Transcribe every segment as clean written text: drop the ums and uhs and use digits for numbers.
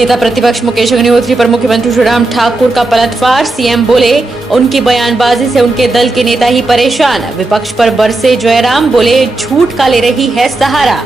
नेता प्रतिपक्ष मुकेश अग्निहोत्री पर मुख्यमंत्री जयराम ठाकुर का पलटवार। सीएम बोले उनकी बयानबाजी से उनके दल के नेता ही परेशान। विपक्ष पर बरसे जयराम, बोले झूठ का ले रही है सहारा।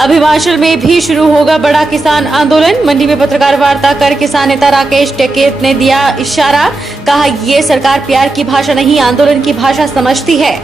अब हिमाचल में भी शुरू होगा बड़ा किसान आंदोलन। मंडी में पत्रकार वार्ता कर किसान नेता राकेश टिकैत ने दिया इशारा, कहा ये सरकार प्यार की भाषा नहीं आंदोलन की भाषा समझती है।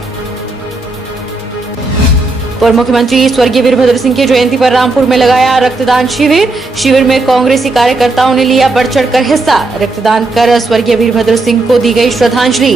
पूर्व मुख्यमंत्री स्वर्गीय वीरभद्र सिंह की जयंती पर रामपुर में लगाया रक्तदान शिविर। शिविर में कांग्रेसी कार्यकर्ताओं ने लिया बढ़ चढ़कर हिस्सा। रक्तदान कर स्वर्गीय वीरभद्र सिंह को दी गई श्रद्धांजलि।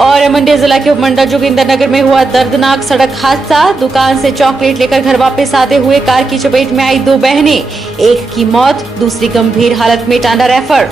और मंडी जिला के उपमंडल जोगिंदरनगर में हुआ दर्दनाक सड़क हादसा। दुकान से चॉकलेट लेकर घर वापस आते हुए कार की चपेट में आई दो बहनें, एक की मौत, दूसरी गंभीर हालत में टांडा रेफर।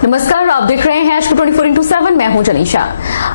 नमस्कार, आप देख रहे हैं आज 24x7। मैं हूं जनीशा।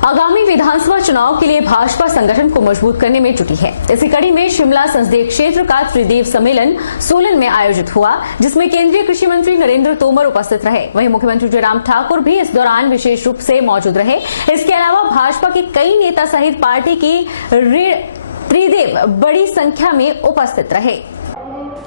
आगामी विधानसभा चुनाव के लिए भाजपा संगठन को मजबूत करने में जुटी है। इसी कड़ी में शिमला संसदीय क्षेत्र का त्रिदेव सम्मेलन सोलन में आयोजित हुआ, जिसमें केंद्रीय कृषि मंत्री नरेंद्र तोमर उपस्थित रहे। वहीं मुख्यमंत्री जयराम ठाकुर भी इस दौरान विशेष रूप से मौजूद रहे। इसके अलावा भाजपा के कई नेता सहित पार्टी की त्रिदेव बड़ी संख्या में उपस्थित रहे।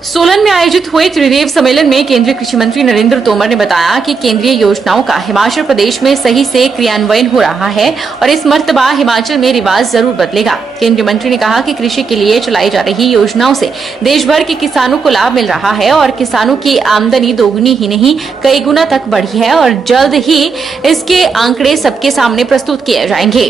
सोलन में आयोजित हुए त्रिदेव सम्मेलन में केंद्रीय कृषि मंत्री नरेंद्र तोमर ने बताया कि केंद्रीय योजनाओं का हिमाचल प्रदेश में सही से क्रियान्वयन हो रहा है और इस मर्तबा हिमाचल में रिवाज जरूर बदलेगा। केंद्रीय मंत्री ने कहा कि कृषि के लिए चलाई जा रही योजनाओं से देश भर के किसानों को लाभ मिल रहा है और किसानों की आमदनी दोगुनी ही नहीं कई गुना तक बढ़ी है और जल्द ही इसके आंकड़े सबके सामने प्रस्तुत किए जाएंगे।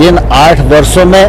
इन 8 वर्षों में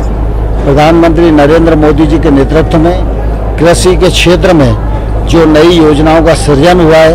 प्रधानमंत्री नरेंद्र मोदी जी के नेतृत्व में कृषि के क्षेत्र में जो नई योजनाओं का सृजन हुआ है,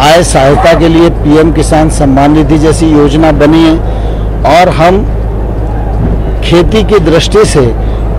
आय सहायता के लिए पीएम किसान सम्मान निधि जैसी योजना बनी है और हम खेती की दृष्टि से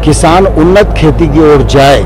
किसान उन्नत खेती की ओर जाए,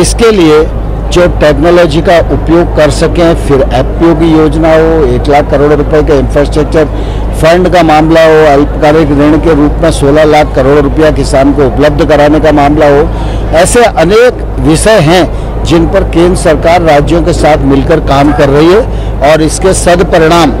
इसके लिए जो टेक्नोलॉजी का उपयोग कर सकें, फिर एफपीओ की योजना हो, 1 लाख करोड़ रुपए का इंफ्रास्ट्रक्चर फंड का मामला हो, अल्पकालिक ऋण के रूप में 16 लाख करोड़ रुपया किसान को उपलब्ध कराने का मामला हो, ऐसे अनेक विषय हैं जिन पर केंद्र सरकार राज्यों के साथ मिलकर काम कर रही है और इसके सदपरिणाम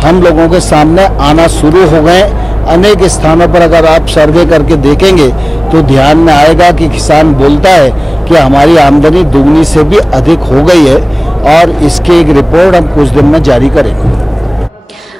हम लोगों के सामने आना शुरू हो गए। अनेक स्थानों पर अगर आप सर्वे करके देखेंगे तो ध्यान में आएगा कि किसान बोलता है कि हमारी आमदनी दुगनी से भी अधिक हो गई है और इसकी एक रिपोर्ट हम कुछ दिन में जारी करेंगे।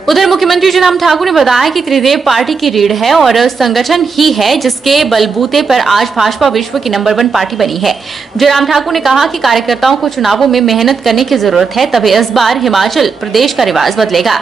उधर मुख्यमंत्री जयराम ठाकुर ने बताया कि त्रिदेव पार्टी की रीढ़ है और संगठन ही है जिसके बलबूते पर आज भाजपा विश्व की नंबर 1 पार्टी बनी है। जयराम ठाकुर ने कहा कि कार्यकर्ताओं को चुनावों में मेहनत करने की जरूरत है, तभी इस बार हिमाचल प्रदेश का रिवाज बदलेगा।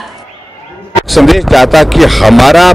संदेश जाता कि हमारा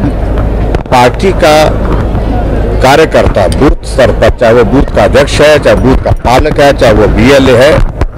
पार्टी का कार्यकर्ता बूथ स्तर पर, चाहे वो बूथ का अध्यक्ष है, चाहे बूथ का पालक है, चाहे वो बीएलए है,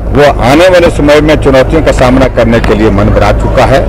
वो आने वाले समय में चुनौतियों का सामना करने के लिए मन बना चुका है।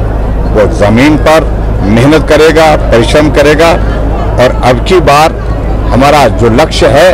वो जमीन पर मेहनत करेगा, परिश्रम करेगा और अब की बार हमारा जो लक्ष्य है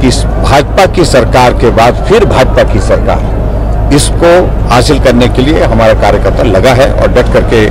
कि भाजपा की सरकार के बाद फिर भाजपा की सरकार, इसको हासिल करने के लिए हमारा कार्यकर्ता लगा है और डट करके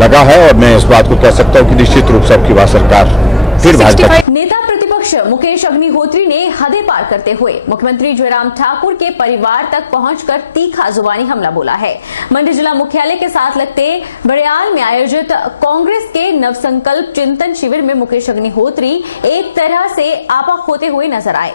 लगा है और मैं इस बात को कह सकता हूं कि निश्चित रूप से अब की बार सरकार फिर भाजपा। नेता प्रतिपक्ष मुकेश अग्निहोत्री ने हदें पार करते हुए मुख्यमंत्री जयराम ठाकुर के परिवार तक पहुंचकर तीखा जुबानी हमला बोला है। मंडी जिला मुख्यालय के साथ लगते बड़याल में आयोजित कांग्रेस के नवसंकल्प चिंतन शिविर में मुकेश अग्निहोत्री एक तरह से आपा खोते हुए नजर आए।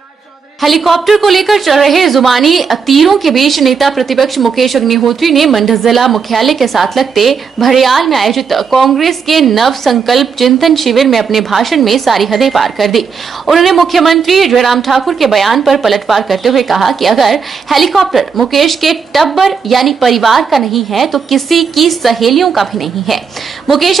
हेलीकॉप्टर को लेकर चल रहे जुबानी तीरों के बीच नेता प्रतिपक्ष मुकेश अग्निहोत्री ने मंडी जिला मुख्यालय के साथ लगते भड़याल में आयोजित कांग्रेस के नव संकल्प चिंतन शिविर में अपने भाषण में सारी हदें पार कर दी। उन्होंने मुख्यमंत्री जयराम ठाकुर के बयान पर पलटवार करते हुए कहा कि अगर हेलीकॉप्टर मुकेश के टब्बर यानी परिवार का नहीं है तो किसी की सहेलियों का भी नहीं है। मुकेश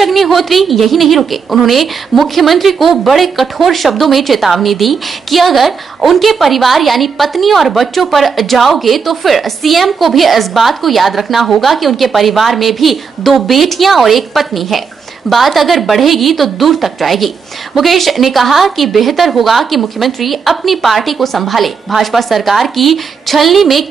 अग्निहोत्री यही नहीं रुके, उन्होंने मुख्यमंत्री को बड़े कठोर शब्दों में चेतावनी दी कि अगर उनके परिवार यानी पत्नी और बच्चों पर जाओगे तो फिर सीएम को भी इस बात को याद रखना होगा कि उनके परिवार में भी 2 बेटियां और 1 पत्नी है। बात अगर बढ़ेगी तो दूर तक जाएगी। मुकेश ने कहा कि बेहतर होगा कि मुख्यमंत्री अपनी पार्टी को संभाले। भाजपा सरकार की छलनी में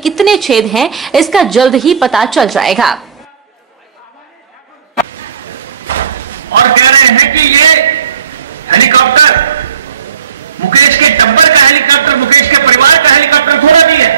कितने छेद हैं इसका जल्द ही पता चल जाएगा। और कह रहे हैं कि ये हेलीकॉप्टर मुकेश के टब्बर का हेलीकॉप्टर, मुकेश के परिवार का हेलीकॉप्टर थोड़ा भी है।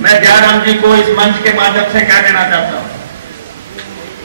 मैं जयराम जी को इस मंच के माध्यम से कह देना चाहता हूं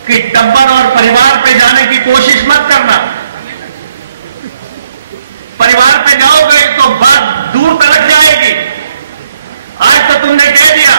कि टब्बर और परिवार पे जाने की कोशिश मत करना। परिवार पे जाओगे तो बात दूर तक जाएगी। आज तो तुमने कह दिया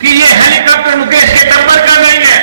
कि ये हेलीकॉप्टर मुकेश के टब्बर का नहीं है,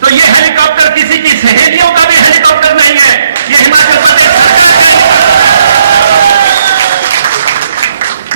तो ये हेलीकॉप्टर किसी की सहेलियों का भी हेलीकॉप्टर नहीं है, ये हिमाचल प्रदेश सरकार है,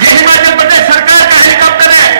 ये हिमाचल प्रदेश सरकार का हेलीकॉप्टर है।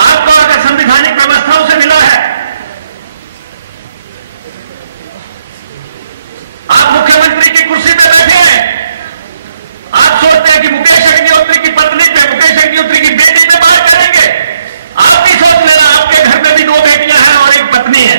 आपको अगर संवैधानिक व्यवस्थाओं से मिला है, आप मुख्यमंत्री की कुर्सी पे बैठे हैं, आप सोचते हैं कि मुकेश अग्निहोत्री की पत्नी पे, मुकेश अग्निहोत्री की बेटी पे बात करेंगे। आप भी सोच लेना, आपके घर में भी 2 बेटियां हैं और 1 पत्नी है।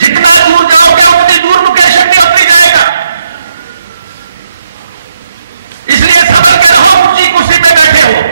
जितना दूर जाओगे उतनी दूर मुकेश अग्निहोत्री जाएगा। इसलिए समझ के रहो, ऊंची कुर्सी पे बैठे हो,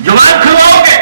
जुबान खुलवाओगे।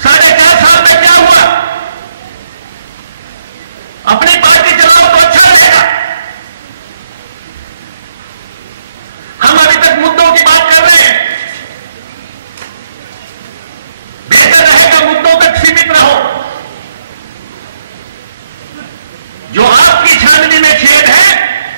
4.5 साल में क्या हुआ? अपनी पार्टी चलाओ तो अच्छा रहेगा। हम अभी तक मुद्दों की बात कर रहे हैं, बेहतर रहेगा मुद्दों तक सीमित रहो। जो आपकी छाननी में छेद है,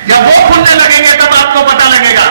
जब वो खुलने लगेंगे तब आपको पता लगेगा।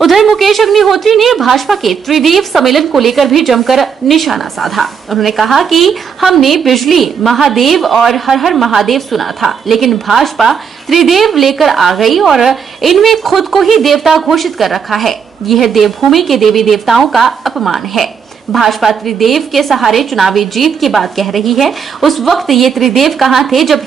उधर मुकेश अग्निहोत्री ने भाजपा के त्रिदेव सम्मेलन को लेकर भी जमकर निशाना साधा। उन्होंने कहा कि हमने बिजली, महादेव और हर हर महादेव सुना था, लेकिन भाजपा त्रिदेव लेकर आ गई और इनमें खुद को ही देवता घोषित कर रखा है। यह देवभूमि के देवी देवताओं का अपमान है। भाजपा त्रिदेव के सहारे चुनावी जीत की बात कह रही है। उस वक्त ये त्रिदेव कहां थे जब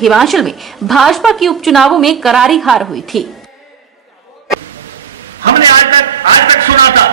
हिमाचल में भाजपा के उपचुनावों में करारी हार हुई थी। हमने आज तक सुना था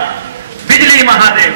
बिजली महादेव,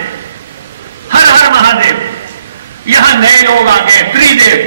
हर हर महादेव। यहां नए लोग आ गए, त्रिदेव,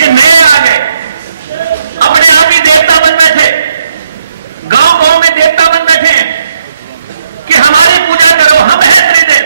ये नए आ गए, अपने आप ही देवता बन बैठे, गांव गांव में देवता बन बैठे हैं कि हमारी पूजा करो, हम हैं त्रिदेव।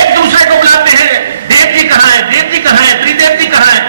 एक दूसरे को बुलाते हैं, देव जी कहां है, देव जी कहां है, त्रिदेव जी कहां है।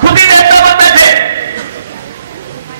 खुद ही देवता बन बैठे।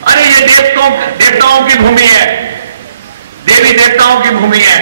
अरे ये देवताओं की भूमि है, देवी देवताओं की भूमि है,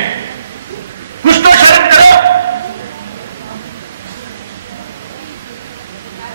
कुछ तो शर्म करो।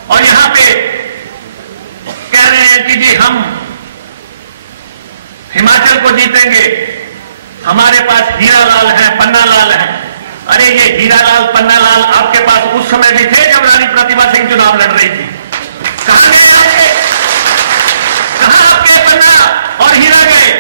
और यहां पे कह रहे हैं कि जी हम हिमाचल को जीतेंगे, हमारे पास हीरालाल है, पन्नालाल है। अरे ये हीरालाल पन्नालाल आपके पास उस समय भी थे जब रानी प्रतिभा सिंह चुनाव लड़ रही थी। कहां गए आपके? कहां आपके पन्ना और हीरा गए?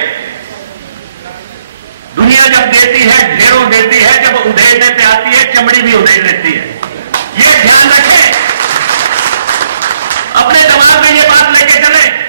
दुनिया जब देती है, ढेरों देती है, जब उधेड़ने पे आती है, चमड़ी भी उधेड़ लेती है। ये ध्यान रखें, अपने दिमाग में ये बात लेके चलें।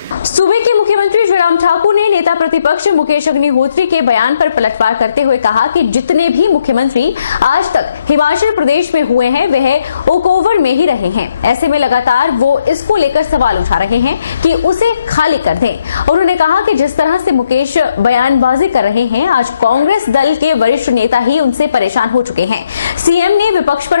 सूबे के मुख्यमंत्री जयराम ठाकुर ने नेता प्रतिपक्ष मुकेश अग्निहोत्री के बयान पर पलटवार करते हुए कहा कि जितने भी मुख्यमंत्री आज तक हिमाचल प्रदेश में हुए हैं वह ओकओवर में ही रहे हैं। ऐसे में लगातार वो इसको लेकर सवाल उठा रहे हैं कि उसे खाली कर दें। उन्होंने कहा कि जिस तरह से मुकेश बयानबाजी कर रहे हैं, आज कांग्रेस दल के वरिष्ठ नेता ही उनसे परेशान हो चुके हैं। सीएम ने विपक्ष पर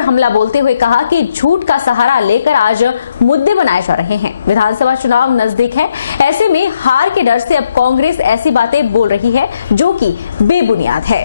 हमला बोलते हुए कहा कि झूठ का सहारा लेकर आज मुद्दे बनाए जा रहे हैं। विधानसभा चुनाव नजदीक है, ऐसे में हार के डर से अब कांग्रेस ऐसी बातें बोल रही है जो कि बेबुनियाद है।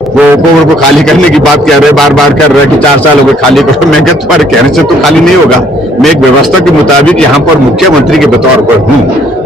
वो ओकओवर को खाली करने की बात कह रहे, बार बार कर रहे कि 4 साल हो गए खाली करो। मैं कहता तुम्हारे कहने से तो खाली नहीं होगा। मैं एक व्यवस्था के मुताबिक यहाँ पर मुख्यमंत्री के बतौर पर हूँ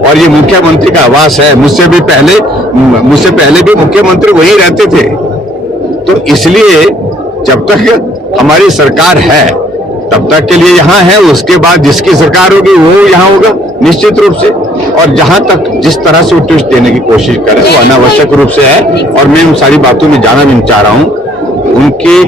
और ये मुख्यमंत्री का आवास है। मुझसे पहले भी मुख्यमंत्री वही रहते थे। तो इसलिए जब तक हमारी सरकार है तब तक के लिए यहाँ है, उसके बाद जिसकी सरकार होगी वो यहाँ होगा निश्चित रूप से। और जहां तक जिस तरह से वो ट्विस्ट देने की कोशिश करें वो अनावश्यक रूप से है और मैं उन सारी बातों में जाना भी नहीं चाह रहा हूं। उनकी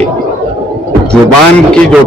जुबान की जो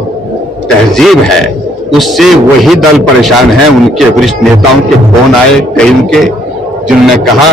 तहजीब है उससे वही दल परेशान है। उनके वरिष्ठ नेताओं के फोन आए कई उनके, जिन्होंने कहा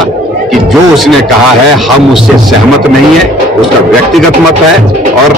कि जो उसने कहा है हम उससे सहमत नहीं है, उसका व्यक्तिगत मत है और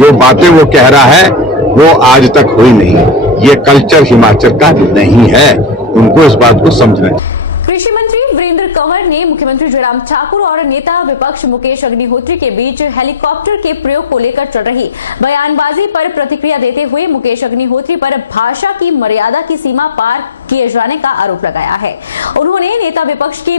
जो बातें वो कह रहा है वो आज तक हुई नहीं। ये कल्चर हिमाचल का नहीं है, उनको इस बात को समझना है। कृषि मंत्री वीरेंद्र कंवर ने ने मुख्यमंत्री जयराम ठाकुर और नेता विपक्ष मुकेश अग्निहोत्री के बीच हेलीकॉप्टर के प्रयोग को लेकर चल रही बयानबाजी पर प्रतिक्रिया देते हुए मुकेश अग्निहोत्री पर भाषा की मर्यादा की सीमा पार किए जाने का आरोप लगाया है। उन्होंने नेता विपक्ष की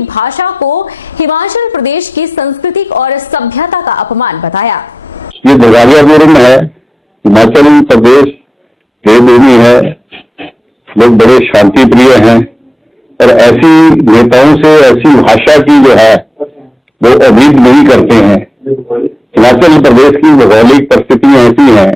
भाषा को हिमाचल प्रदेश की संस्कृति और सभ्यता का अपमान बताया। ये दुर्भाग्यपूर्ण है। हिमाचल प्रदेश देवभूमि है, लोग बड़े शांति प्रिय हैं और ऐसी नेताओं से ऐसी भाषा की जो है वो उम्मीद नहीं करते हैं। हिमाचल प्रदेश की भौगोलिक परिस्थितियां ऐसी हैं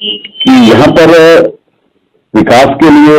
कि यहाँ पर विकास के लिए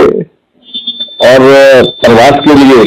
और प्रवास के लिए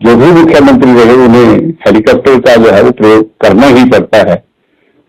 जो भी मुख्यमंत्री रहे उन्हें हेलीकॉप्टर का जो है वो प्रयोग करना ही पड़ता है।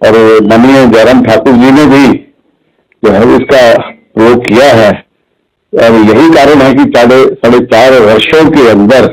और माननीय जयराम ठाकुर जी ने भी जो है उसका प्रयोग किया है और यही कारण है कि 4.5 वर्षों के अंदर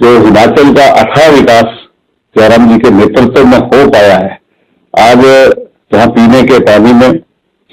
जो हिमाचल का अथाह विकास जयराम जी के नेतृत्व में हो पाया है। आज जहां पीने के पानी में,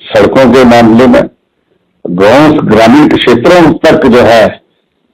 सड़कों के मामले में, गांव ग्रामीण क्षेत्रों तक जो है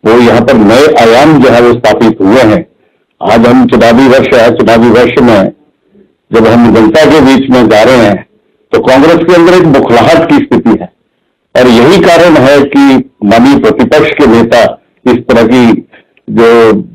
वो यहाँ पर नए आयाम जो है वो स्थापित हुए हैं। आज हम चुनावी वर्ष है, चुनावी वर्ष में जब हम जनता के बीच में जा रहे हैं तो कांग्रेस के अंदर एक बुखलाहट की स्थिति है और यही कारण है कि माननीय प्रतिपक्ष के नेता इस तरह की जो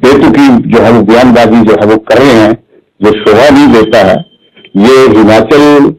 बेतुकी जो है वो बयानबाजी जो है वो कर रहे हैं, जो शोभा नहीं देता है। ये हिमाचल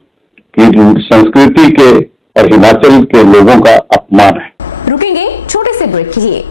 की संस्कृति के और हिमाचल के लोगों का अपमान है। रुकेंगे छोटे से ब्रेक के लिए।